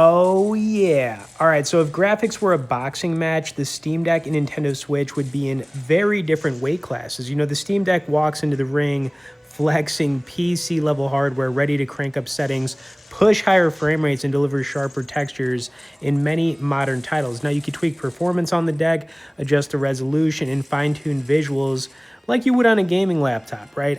Oh, yeah. All right, so if graphics were a boxing match, the Steam Deck and Nintendo Switch would be in very different weight classes. You know, the Steam Deck walks into the ring flexing PC level hardware, ready to crank up settings, push higher frame rates, and deliver sharper textures in many modern titles. Now, you can tweak performance on the deck, adjust the resolution, and fine tune visuals like you would on a gaming laptop, right?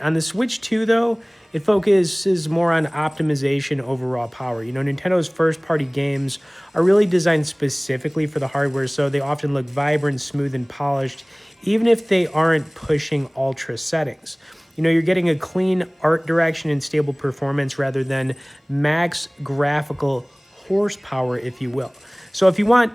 On the Switch 2, though, it focuses more on optimization over raw power. You know, Nintendo's first party games are really designed specifically for the hardware, so they often look vibrant, smooth, and polished, even if they aren't pushing ultra settings. You know, you're getting a clean art direction and stable performance rather than max graphical horsepower, if you will. So if you want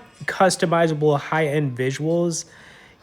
customizable high-end visuals,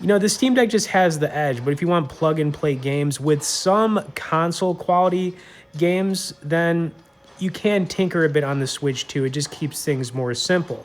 you know, the Steam Deck just has the edge, but if you want plug and play games with some console quality games, then you can tinker a bit on the Switch too. It just keeps things more simple.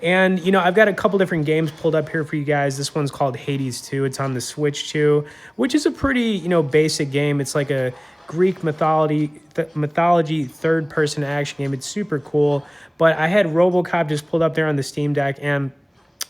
And, you know, I've got a couple different games pulled up here for you guys. This one's called Hades 2. It's on the Switch 2, which is a pretty, you know, basic game. It's like a Greek mythology third-person action game. It's super cool. But I had RoboCop just pulled up there on the Steam Deck, and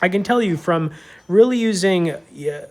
I can tell you from really using,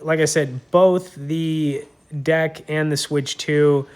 like I said, both the deck and the Switch 2,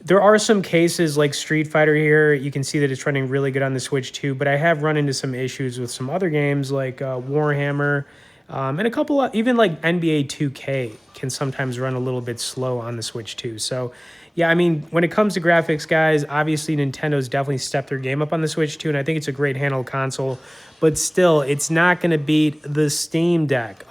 there are some cases like Street Fighter here. You can see that it's running really good on the Switch 2, but I have run into some issues with some other games like Warhammer, and a couple of, even like NBA 2K can sometimes run a little bit slow on the Switch 2. So, yeah, I mean, when it comes to graphics, guys, obviously Nintendo's definitely stepped their game up on the Switch 2, and I think it's a great handheld console. But still, it's not going to beat the Steam Deck,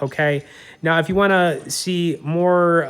okay? Now, if you want to see more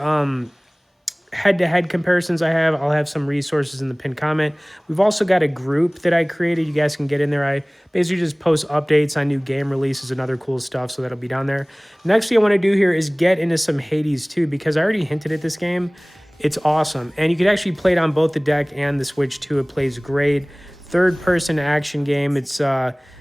head-to-head comparisons I'll have some resources in the pinned comment. We've also got a group that I created. You guys can get in there. I basically just post updates on new game releases and other cool stuff, so that'll be down there. Next thing I want to do here is get into some Hades 2, because I already hinted at this game. It's awesome. And you can actually play it on both the deck and the Switch 2. It plays great. Third-person action game. It's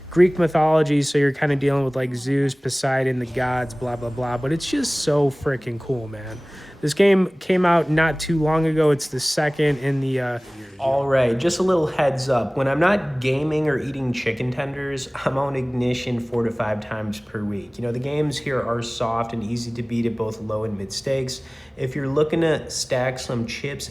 Greek mythology, so you're kind of dealing with like Zeus, Poseidon, the gods, blah, blah, blah. But it's just so freaking cool, man. This game came out not too long ago. It's the second in the... All right, just a little heads up. When I'm not gaming or eating chicken tenders, I'm on Ignition 4 to 5 times per week. You know, the games here are soft and easy to beat at both low and mid stakes. If you're looking to stack some chips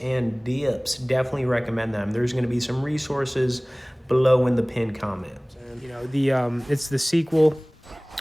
and dips, definitely recommend them. There's going to be some resources below in the pinned comment. You know, it's the sequel,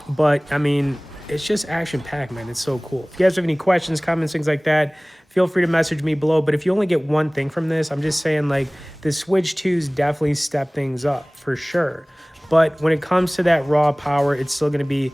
but I mean, it's just action-packed, man. It's so cool. If you guys have any questions, comments, things like that, feel free to message me below. But if you only get one thing from this, I'm just saying, like, the Switch 2's definitely step things up, for sure. But when it comes to that raw power, it's still going to be,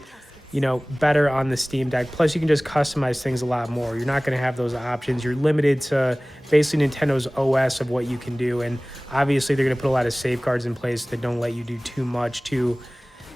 you know, better on the Steam Deck. Plus, you can just customize things a lot more. You're not going to have those options. You're limited to basically Nintendo's OS of what you can do. And obviously, they're going to put a lot of safeguards in place that don't let you do too much to,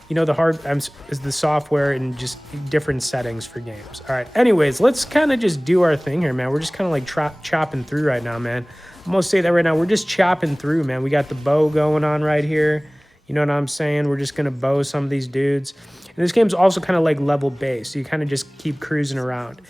you know, the software and just different settings for games. All right. Anyways, let's kind of just do our thing here, man. We're just kind of like chopping through right now, man. I'm going to say that right now. We're just chopping through, man. We got the bow going on right here. You know what I'm saying? We're just going to bow some of these dudes. And this game's also kind of like level based. So you kind of just keep cruising around.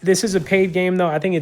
This is a paid game, though. I think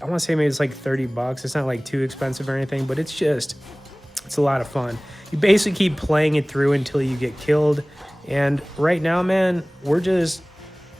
I want to say maybe it's like $30. It's not like too expensive or anything, but it's a lot of fun. You basically keep playing it through until you get killed. And right now, man, we're just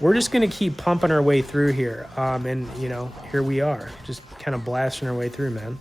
going to keep pumping our way through here. And, you know, here we are, just kind of blasting our way through, man.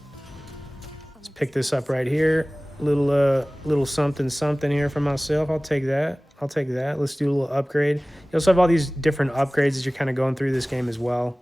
Let's pick this up right here. Little something here for myself. I'll take that. Let's do a little upgrade. You also have all these different upgrades as you're kind of going through this game as well.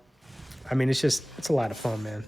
I mean, it's a lot of fun, man.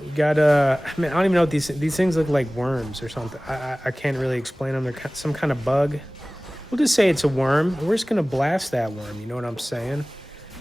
We got I mean, I don't even know what these things look like, worms or something. I can't really explain them. They're some kind of bug. We'll just say it's a worm. We're just gonna blast that worm. You know what I'm saying?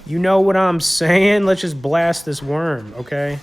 You know what I'm saying? Let's just blast this worm, okay?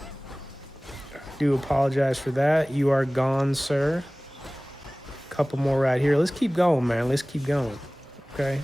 I do apologize for that. You are gone, sir. Couple more right here. Let's keep going, man. Let's keep going. Okay?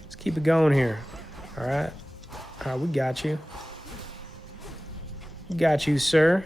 Let's keep it going here. All right? All right, we got you. Got you, sir.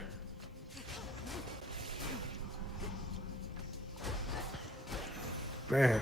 Man.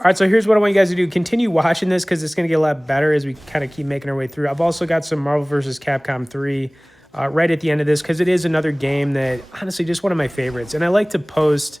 All right, so here's what I want you guys to do. Continue watching this because it's going to get a lot better as we kind of keep making our way through. I've also got some Marvel vs. Capcom 3 right at the end of this, because it is another game that honestly just one of my favorites. And I like to post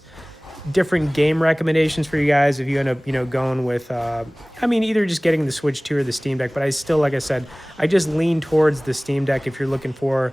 different game recommendations for you guys if you end up, going with, either just getting the Switch 2 or the Steam Deck. But I still, like I said, I just lean towards the Steam Deck if you're looking for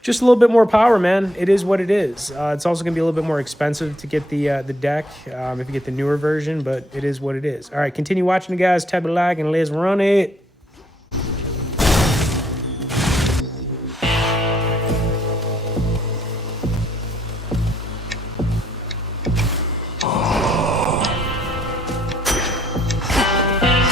just a little bit more power, man. It is what it is. It's also going to be a little bit more expensive to get the deck if you get the newer version, but it is what it is. All right, continue watching, guys. Tap a like and let's run it.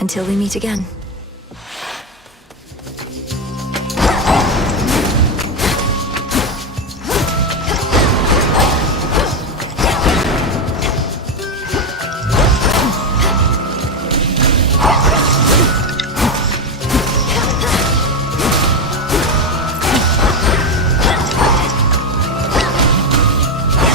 Until we meet again.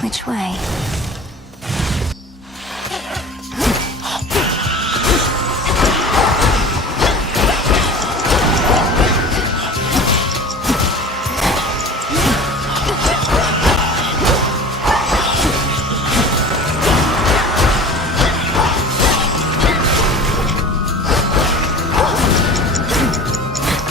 Which way?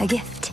A gift.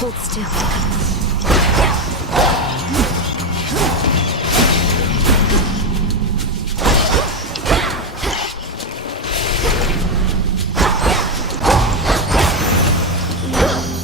Hold still.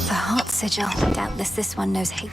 The heart sigil. Doubtless this one knows hate.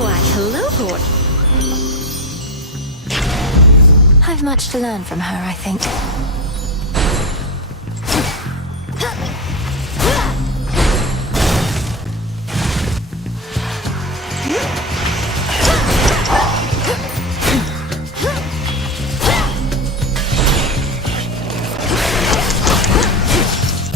Why, hello, Gord. I've much to learn from her, I think.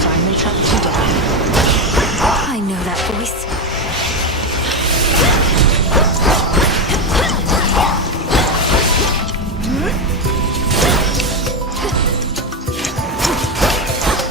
Finally tracked you down. I know that voice.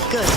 Good.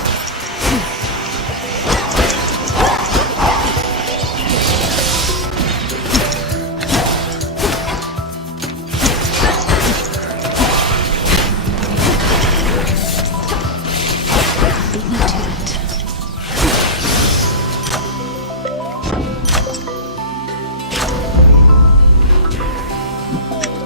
Beat me to it.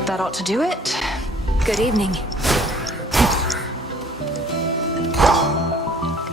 That ought to do it. Good evening.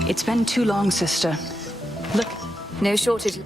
It's been too long, sister. Look, No shortage.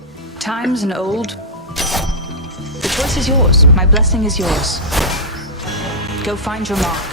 time's an old. The choice is yours. My blessing is yours. Go find your mark.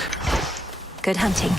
Good hunting.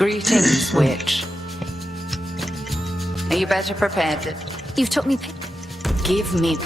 Greetings, witch. Are you better prepared? You've taught me. Give me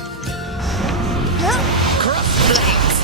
crossblades.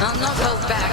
I'll not hold back.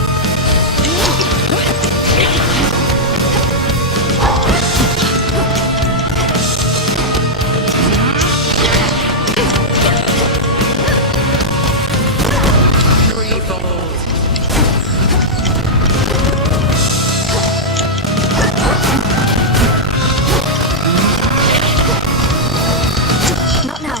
Not now.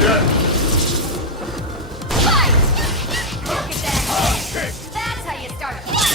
No. Fight! Look at that. That's how you start a fight.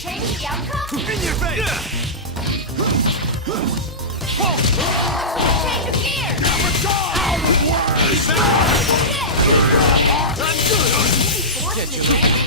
Change the outcome? In your face! Change of gear! Get you later.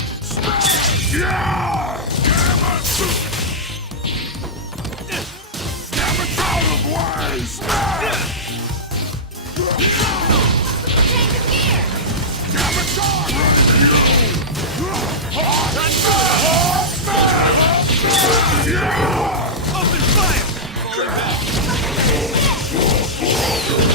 Change of gear! Open fire! Change of gear!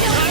Still in?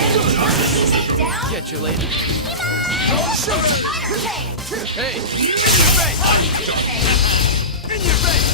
Keep it down? Get you later. Spider tank! Hey! In your face! In your face!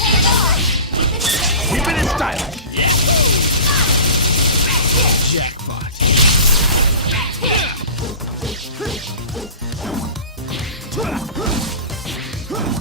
Hang on! Keep it in style! Jackpot.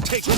Take it.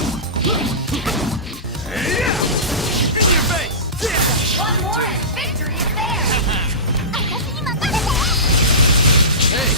In your face! One more and victory is there! Hey!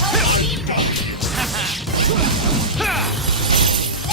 Total team thing!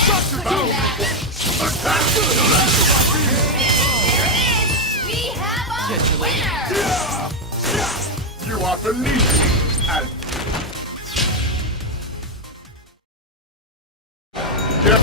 Buster Boom! There it is! We have a Get you later. winner! You are beneath me, and... Yep.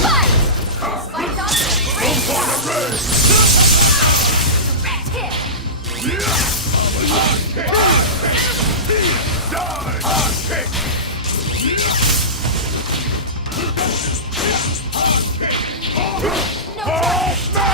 Fight! Spikes off the great direct hit! No choice!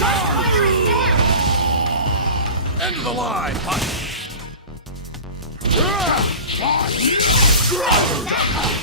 Spider is down! End of the line!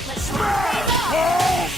Let's see what pays off!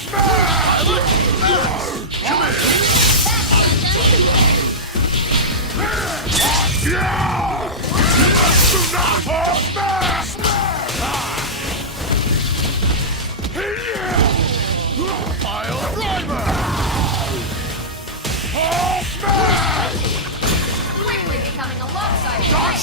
Quickly becoming a lopsided fight!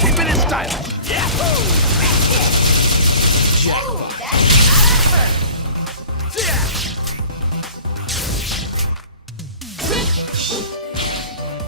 Keep it in style! Ooh, that's not effort!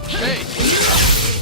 Hey!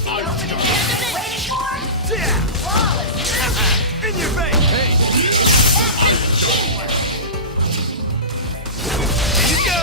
The opening you've been waiting for? Flawless! In your face! Hey! That's teamwork! Here you go!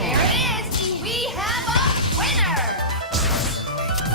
There it is! We have a winner!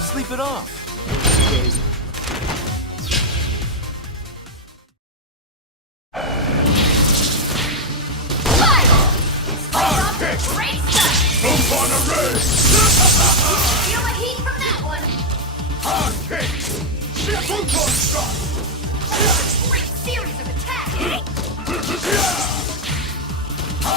Sleep it off! Fight! Spikes off the great stuff! Jump on a race! Feel the heat from that one!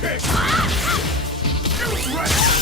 kick. You ready?